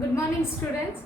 Good morning, students.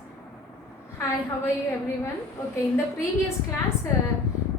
Hi, how are you, everyone? Okay, in the previous class,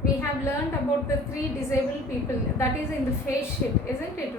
we have learned about the three disabled people, that is in the face sheet, isn't it?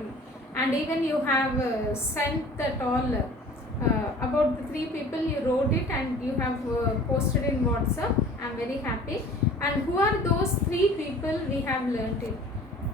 And even you have sent that all about the three people, you wrote it and you have posted in WhatsApp. I'm very happy. And who are those three people we have learned it?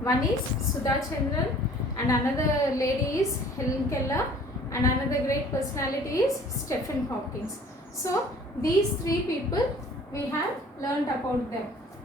One is Sudha Chandran, and another lady is Helen Keller, and another great personality is Stephen Hawking. So these three people we have learned about them.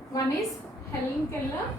One is Helen Keller,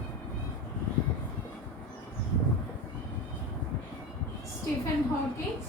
Stephen Hawking,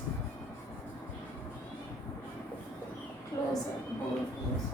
closer, hold close.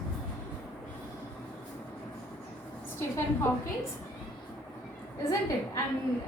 Stephen Hawking, isn't it? And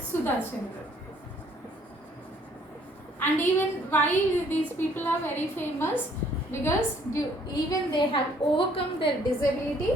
Sudha Chandran. And even why these people are very famous, because even they have overcome their disability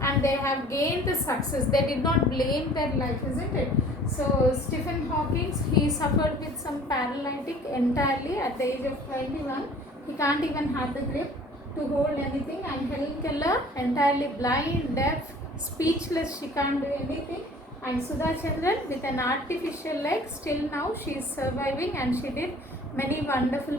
and they have gained the success. They did not blame their life, isn't it? So Stephen Hawking, he suffered with some paralytic entirely at the age of 21. He can't even have the grip to hold anything. And Helen Keller, entirely blind, deaf, speechless, she can't do anything. And Sudha Chandran, with an artificial leg, still now she is surviving and she did many wonderful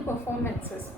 performances.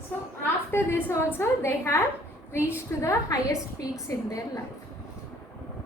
So after this also they have reached to the highest peaks in their life.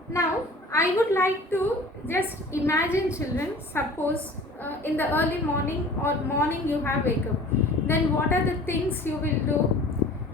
Now I would like to just imagine, children, suppose in the early morning or morning you have wake up, then what are the things you will do?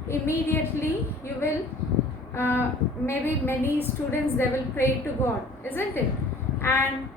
Immediately you will maybe many students, they will pray to God, isn't it? And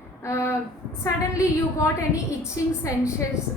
suddenly you got any itching sensation,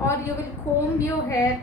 or you will comb your hair.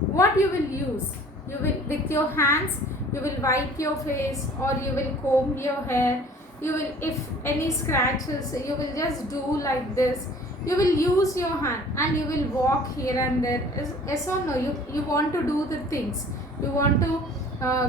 What you will use? You will, with your hands you will wipe your face, or you will comb your hair. You will, if any scratches, you will just do like this. You will use your hand and you will walk here and there. Yes or no? You want to do the things. You want to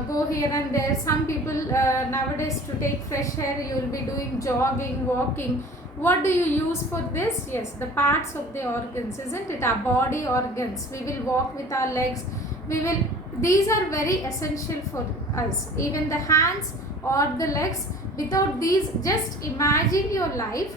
go here and there. Some people nowadays, to take fresh air, you will be doing jogging, walking. What do you use for this? Yes, the parts of the organs, isn't it? Our body organs. We will walk with our legs. We will. These are very essential for us. Even the hands or the legs. Without these, just imagine your life.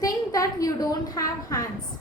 Think that you don't have hands.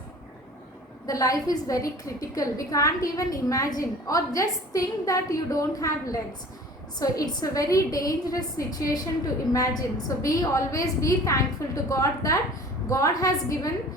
The life is very critical. We can't even imagine, or just think that you don't have legs. So it's a very dangerous situation to imagine. So always be thankful to God that God has given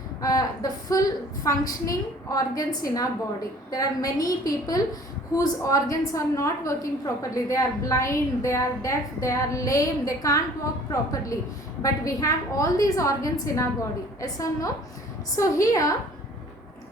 the full functioning organs in our body. There are many people whose organs are not working properly. They are blind, they are deaf, they are lame, they can't walk properly. But we have all these organs in our body. Yes or no? So here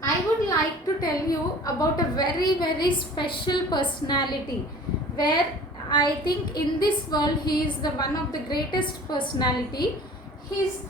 I would like to tell you about a very, very special personality, where I think in this world he is the one of the greatest personality. His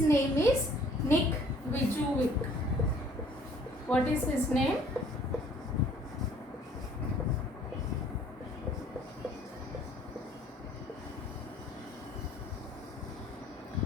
name is Nick Vujicic. What is his name?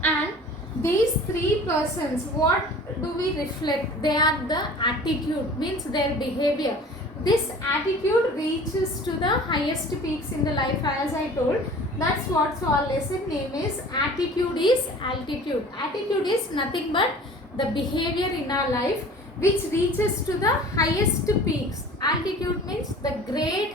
And these three persons, what do we reflect? They are the attitude, means their behavior. This attitude reaches to the highest peaks in the life, as I told. That's what our lesson name is. Attitude is altitude. Attitude is nothing but the behavior in our life which reaches to the highest peaks. Altitude means the great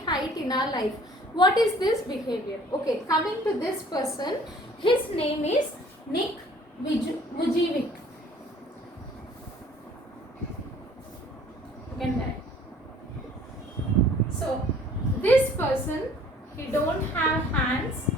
height in our life. What is this behavior? Okay, coming to this person, his name is Nick Vujicic. So this person, he don't have hands,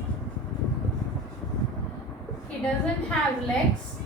he doesn't have legs.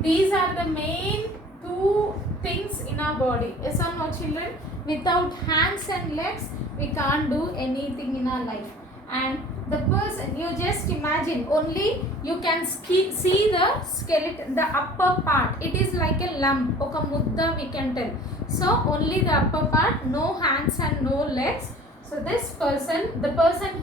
These are the main two things in our body. Yes or no, children? Without hands and legs, we can't do anything in our life. And the person, you just imagine, only you can see the skeleton, the upper part. It is like a lump, oka mudda we can tell. So only the upper part, no hands and no legs. So this person, the person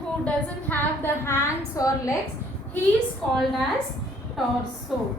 who doesn't have the hands or legs, he is called as torso.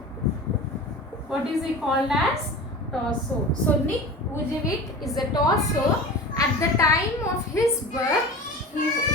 What is he called as? torso. So Nick Vujovic is a torso. At the time of his birth,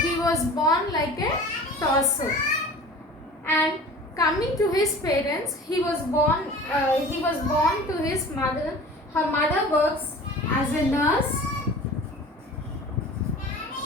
he was born like a torso. And coming to his parents, he was born to his mother. Her mother works as a nurse,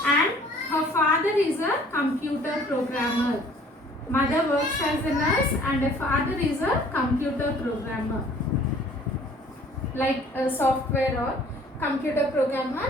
and her father is a computer programmer. Mother works as a nurse and a father is a computer programmer, like a software or computer programmer.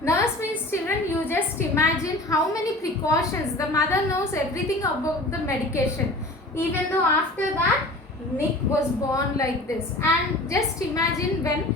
Nurse means, children, you just imagine how many precautions. The mother knows everything about the medication, even though after that Nick was born like this. And just imagine when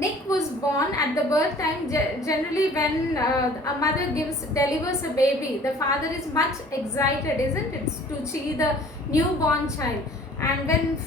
Nick was born, at the birth time, generally when a mother delivers a baby, the father is much excited, isn't it, to see the newborn child. And when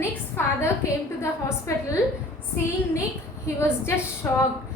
Nick's father came to the hospital, seeing Nick, he was just shocked.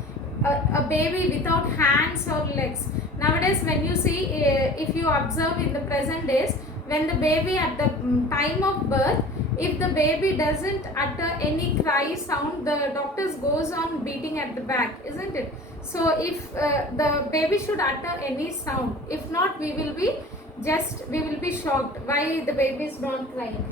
A baby without hands or legs. Nowadays, when you see, if you observe in the present days, when the baby at the time of birth, if the baby doesn't utter any cry sound, the doctors goes on beating at the back, isn't it? So if the baby should utter any sound, if not, we will be shocked why the baby is not crying.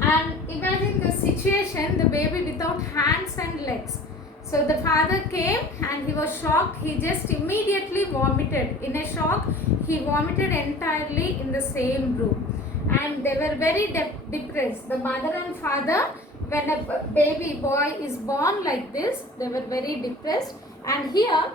And imagine the situation, the baby without hands and legs. So the father came and he was shocked. He just immediately vomited. In a shock, he vomited entirely in the same room. And they were very depressed. The mother and father, when a baby boy is born like this, they were very depressed. And here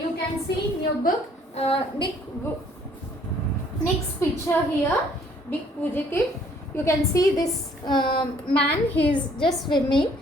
you can see in your book Nick's picture here, Nick Vujovic. You can see this man, he is just swimming.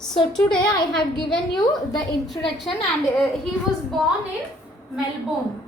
So today I have given you the introduction, and he was born in Melbourne.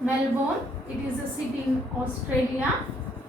Melbourne, it is a city in Australia.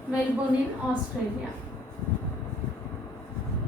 Melbourne in Australia.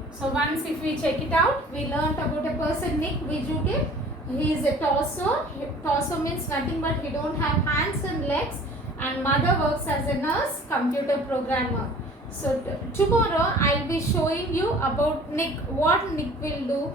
So once if we check it out, we learnt about a person, Nick Vujovic. He is a torso. Torso means nothing but he don't have hands and legs. And mother works as a nurse, computer programmer. So tomorrow I'll be showing you about Nick, what Nick will do,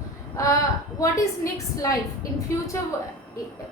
what is Nick's life in future,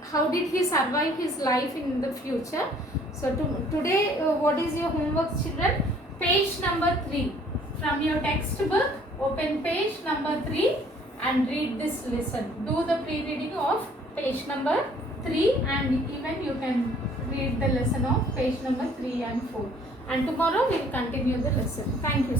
how did he survive his life in the future. So today what is your homework, children? Page number 3 from your textbook. Open page number 3 and read this lesson. Do the pre-reading of page number 3, and even you can read the lesson of page number 3 and 4. And tomorrow we will continue the lesson. Thank you.